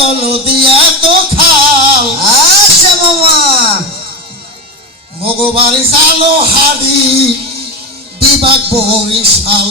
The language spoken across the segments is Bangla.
নদী এত খাল। আচ্ছা মামা। মগবাড়ি জালো হাড়ি বিভাগ বরিশাল।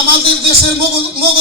আমাদের দেশের মগ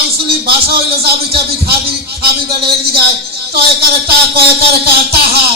আঞ্চলিক ভাষা হইলো যাবি টাবি খাবি খাবি বেড়ে একদিকে টয় কারে টা কয় কারে কা তাহা।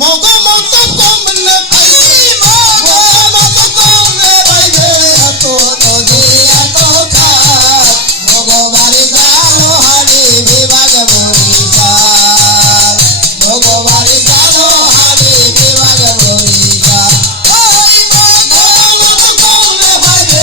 মগ মত কমলে পাইছি মগ মত কমলে পাইবে এত নদী এত খাল। মগবাড়ি জালো হাড়ি বিভাগ বরিশাল। মগবাড়ি জালো হাড়ি বিভাগ বরিশাল। ওই মগ মত কমলে পাইবে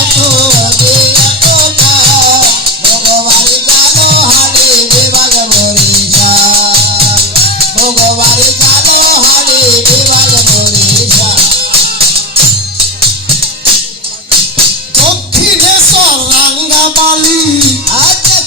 এত নদী এত খাল। মগবাড়ি জালো হাড়ি বিভাগ বরিশাল। মগবাড়ি জালো হাড়ি বিভাগ বরিশাল। দক্ষিণেশ্বর রাঙ্গাবালি আচ্ছা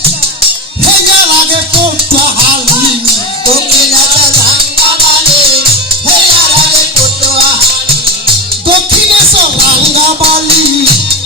হেয়া লাগে কোটহালি। দক্ষিণেশ্বর রাঙ্গাবালি হেয়ার আগে কোটহালি। দক্ষিণেশ্বর রাঙ্গাবালি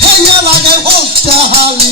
হেয়া লাগে কোটহালি।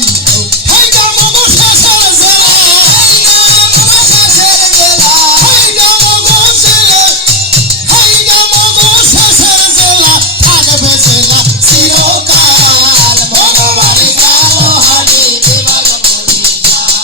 হেয়া মগ শেষের জেলা হেয়া মগ শেষের জেলা। হেয়া মগ শেষের জেলা থাকবে জেলা চিরকাল। মগবাড়ি জালো হাড়ি বিভাগ বরিশাল।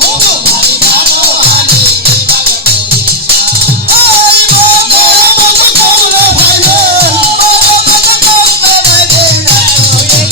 মগবাড়ি জালো হাড়ি বিভাগ বরিশাল। ওই মগ মগ কমলে ভাইবে মগ কমবে বাইবে না নদী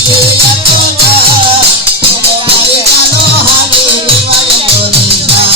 এত খাল। মগবাড়ি জালো হাড়ি বিভাগ বরিশাল।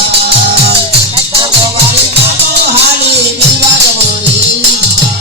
মগবাড়ি জালো হাড়ি বিভাগ বরিশাল।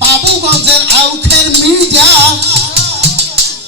বাবুগঞ্জের আউখের মির্জা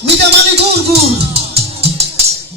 মির্জা মানে গুড় গুড়।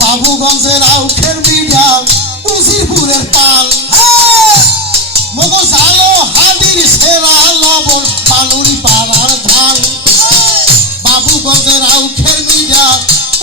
বাবুগঞ্জের আউখের মির্জা উজিরপুরের পাল। মগ জালো হাদির সেরা লবণ পালুরি পাড়ার ধান। বাবুগঞ্জের আউখের মির্জা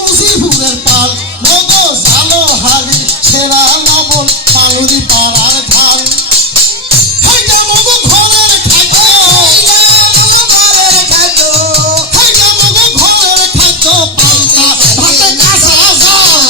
উজিরপুরের পাল। মগ জালো হাদির সেরা লবণ পালুরি পাড়ার ধান। হেইটা মগ ঘরের খাদ্য ঘরের খাদ্য। হেইটা মগ ঘরের খাদ্য পান্তা ভাতে কাঁচা ঝাল।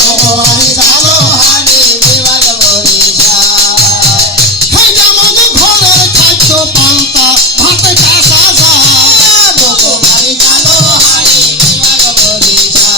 মগবাড়ি জালো হাড়ি বিভাগ বরিশাল। হেইটা মগ ঘরের খাদ্য পান্তা ভাতে কাঁচা ঝাল। মগবাড়ি জালো হাড়ি বিভাগ বরিশাল।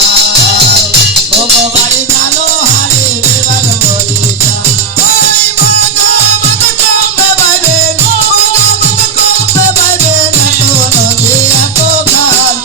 মগবাড়ি জালো হাড়ি বিভাগ বরিশাল। ওই মগ মত কমবে বাইবে মগ কমবে বাইবে এত নদী এত খাল।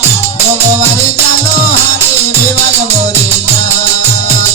মগবাড়ি জালো হাড়ি বিভাগ বরিশাল।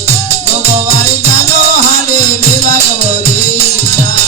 মগবাড়ি জালো হাড়ি বিভাগ বরিশাল।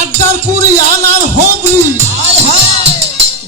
আড্ডারপুরি আনার হবরি হায় হায়।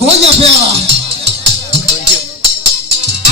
গইয়া বেড়া।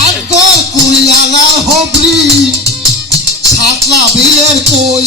আড্ডার কুরিয়ানার হবরি ছাতলা বিলের কই।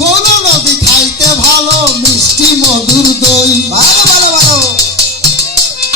গৌর নদী খাইতে ভালো মিষ্টি মধুর দই। ভালো ভালো ভালো।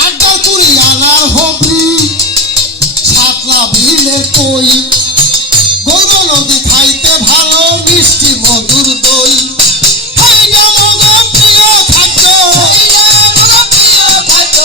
আড্ডার কুরিয়ানার হবরি ছাতলা বিলের কই। গৌর নদী খাইতে ভালো মিষ্টি মধুর দই। হেইটা মগ প্রিয় খাদ্য হেয়া মগ প্রিয় খাদ্য।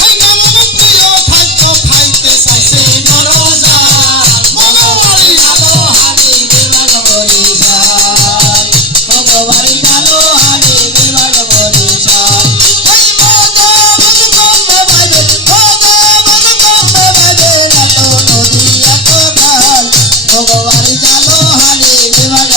হেইটা মগ প্রিয় খাদ্য খাইতে চাইছে নরজাল। মগবাড়ি জালো হাড়ি বিভাগ বরিশাল। মগবাড়ি জালো হাড়ি বিভাগ বরিশাল। ওই মগ মত কমবে বাইবে মগ মত কমবে বাইবে এত নদী এত খাল। মগবাড়ি জালো হাড়ি বিভাগ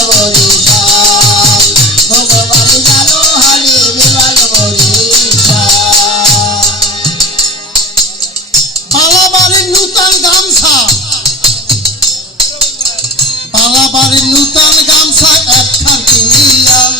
বরিশাল। মগবাড়ি জালো হাড়ি বিভাগ বরিশাল। বালাবাড়ির নূতন গামছা বালাবাড়ির নূতন গামছা একখান কিনিলাম।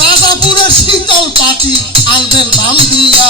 রাজাপুরের শীতল পাটি আনবেন দাম দিয়া।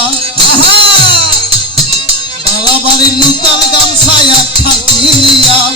আহা। বালাবাড়ির নূতন গামছা একখান কিনিলাম।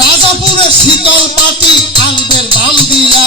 রাজাপুরের শীতল পাটি আনবেন দাম দিয়া।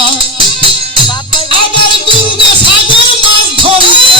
আবার দুর্গে সাগর মাছ ধরিতে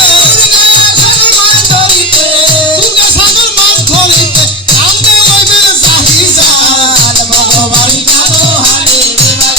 দুর্গে সাগর মাছ ধরিতে কান্দে লইবে জাহি জাল। মগবাড়ি জালো হাড়ি বিভাগ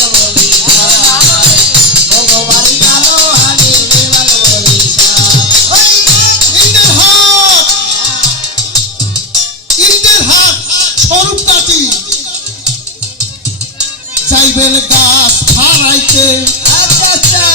যাইবেন গাছ ফাড়াইতে আচ্ছা আচ্ছা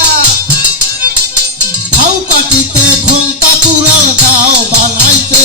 ভাউ কাটিতে ঘন্টা কুড়াল গাও বানাইতে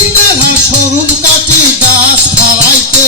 ইটের স্বরূপ কাটি গাছ ফাড়াইতে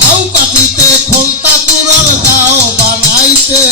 ভাউ কাটিতে ঘন্টা কুড়াল গাও বানাইতে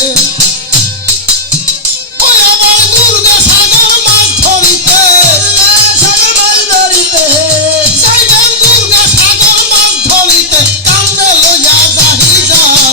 ওই আবার দুর্গে সাগর মাছ ধরিতে সাগর মাছ ধরিতে যাইবেন দুর্গে সাগর মাছ ধরিতে কান্দে লইয়া যাহি যাও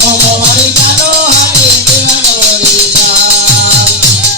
ভগবারি গেল হারে বিমান বরিশাল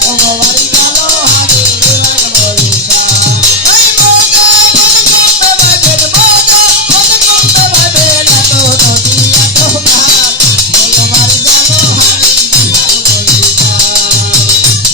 ভগবারি গেল হারে বিমান বরিশাল ওই মগা মদকুম্বে বাজের মগা মদকুম্বে বাজের এত নদী এত ঘাট ভগবারি গেল হারে বিমান বরিশাল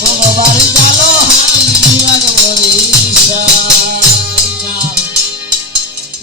ভগবারি গেল হারে বিমান বরিশাল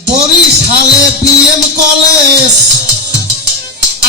বরিশালে বিএম কলেজ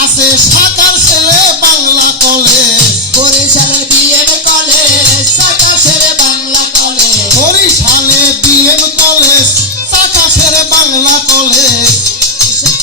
আছে সাকার ছেলে বাংলা কলেজ বরিশালের বিএম কলেজ সাকাশের বাংলা কলেজ বরিশালে বিএম কলেজ সাকাশের বাংলা কলেজ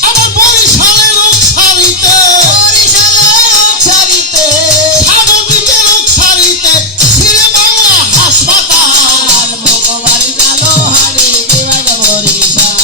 আবার বরিশালে লোক সারিতে বরিশালের লোকসারিতে সাগরদিকে লোক সারিতে ছিঁড়ে বাংলা হাসপাতাল ভগবারি গেল হারে বিমান বরিশাল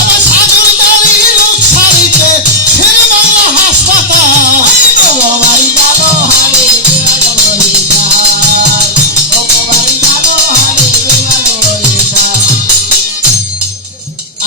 আবার সাগরদারি লোক সারিতে ছিঁড়ে বাংলা হাসপাতাল ভগবারি গেল হারে বিমান বরিশাল ভগবারি গেল হারে বিমান বরিশাল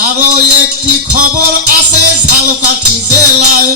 আরো একটি খবর আছে ঝালকাঠি জেলায়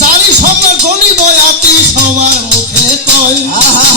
জারি সম্রাট গনি বয়াতি সবার মুখে কয় আহা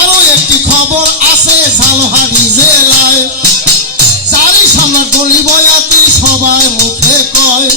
আরো একটি খবর আছে ঝালকাঠি জেলায় জারি সম্রাট গনি বয়াতি সবার মুখে কয়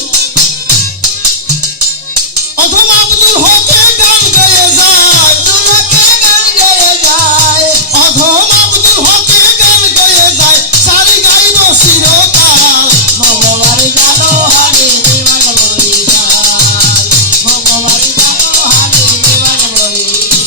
অথবা আব্দুল হকে গান গেয়ে যায় দুলকে গান গেয়ে যায় অথবা আব্দুল হকে গান গেয়ে যায় সারি গাইব চিরকাল ভগবারি গেল হারে বিমান বরিশাল ভগবারি গেল হারে বিমান বরিশাল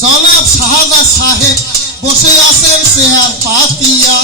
জনাব শাহজাদ সাহেব বসে আছেন চেয়ার পাতিয়া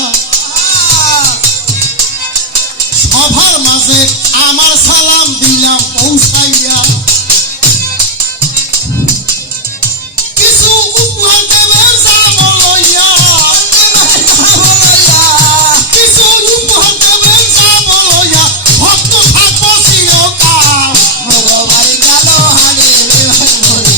সভার মাঝে আমার সালাম দিলাম পৌঁছাইয়া